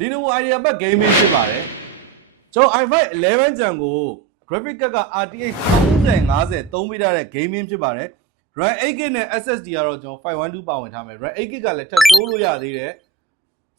Lenovo IdeaPad Gaming ဖြစ်ပါတယ်ကျွန်တော် i5 11 Gen ကို graphic card က RTX 3050သုံးပေးထားတဲ့ gaming ဖြစ်ပါတယ် RAM 8GB နဲ့ SSD ကတော့ကျွန်တော်512ပါဝင်ထားမယ် RAM 8GB ကလည်းထပ်တိုးလို့ရသေးတယ်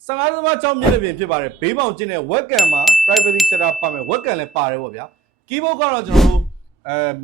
15.6 မျက်နှာပြင်ဖြစ်ပါတယ်ဘေးပေါင်ကျင်းတဲ့ webcam မှာ privacy shutter ပါမယ် webcam လည်းပါတယ်ပေါ့ဗျာ keyboard ကတော့ကျွန်တော်တို့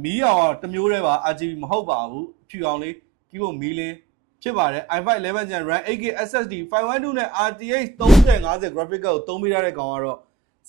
မီးအောင်တစ်မျိုးတည်းပါ RGB မဟုတ်ပါဘူးဖြူအောင်လေး keyboard မီးလင်းဖြစ်ပါတယ် i5 11 Gen RAM 8GB SSD 512နဲ့ RTX 3050 graphic card ကိုသုံးပေးထားတဲ့ကောင်ကတော့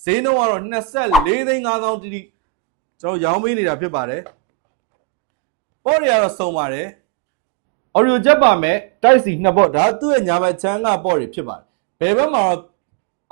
ဈေးနှုန်းကတော့24,500တိတိကျွန်တော်ရောင်းပေးနေတာဖြစ်ပါတယ်ပေါ့တွေကတော့စုံပါတယ် audio jack ပါမယ် Type C နှစ်ပေါ့ဒါသူ့ရဲ့ညာဘက်ချမ်းကပေါ့တွေဖြစ်ပါတယ်ဘယ်ဘက်မှာတော့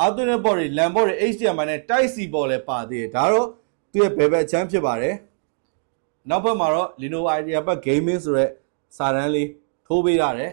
အာသွင်းတဲ့ပေါ့တွေ LAN ပေါ့တွေ HDMI နဲ့ Type C ပေါ့လည်းပါသေးတယ်ဒါတော့သူ့ရဲ့ဘယ်ဘက်ချမ်းဖြစ်ပါတယ်နောက်ဘက်မှာတော့ Lenovo IdeaPad Gaming ဆိုတဲ့စာတန်းလေးထိုးပေးရတယ်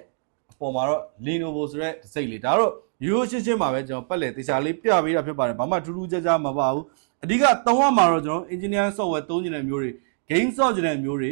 အပေါ်မှာတော့ Lenovo ဆိုတဲ့စိတ်လေးဒါတော့ရိုးရှင်းရှင်းပါပဲကျွန်တော်ပတ်လေတေချာလေးပြပေးတာဖြစ်ပါတယ်ဘာမှထူးထူးခြားခြားမပါဘူးအဓိကသုံးရမှာတော့ကျွန်တော် engineering software သုံးနေတဲ့မျိုးတွေ game ဆော့နေတဲ့မျိုးတွေ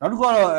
နောက်တစ်ခုကတော့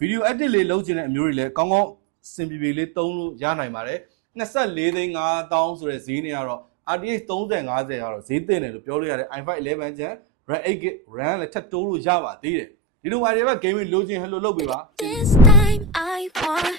video edit လေးလုပ်နေတဲ့မျိုးတွေလည်းကောင်းကောင်းစင်ပြေပြေလေးသုံးလို့ရနိုင်ပါတယ်24,500ဆိုတဲ့ဈေးနဲ့ကတော့ RTX 3050ကတော့ဈေးသင့်တယ်လို့ပြောလို့ရတယ် i5 11 Gen RAM 8GB RAM လည်းထပ်တိုးလို့ရပါသေးတယ်ဒီလို IdeaPad Gaming လိုချင်ဟယ်လိုလုပ်ပေးပါ This time I want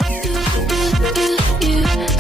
you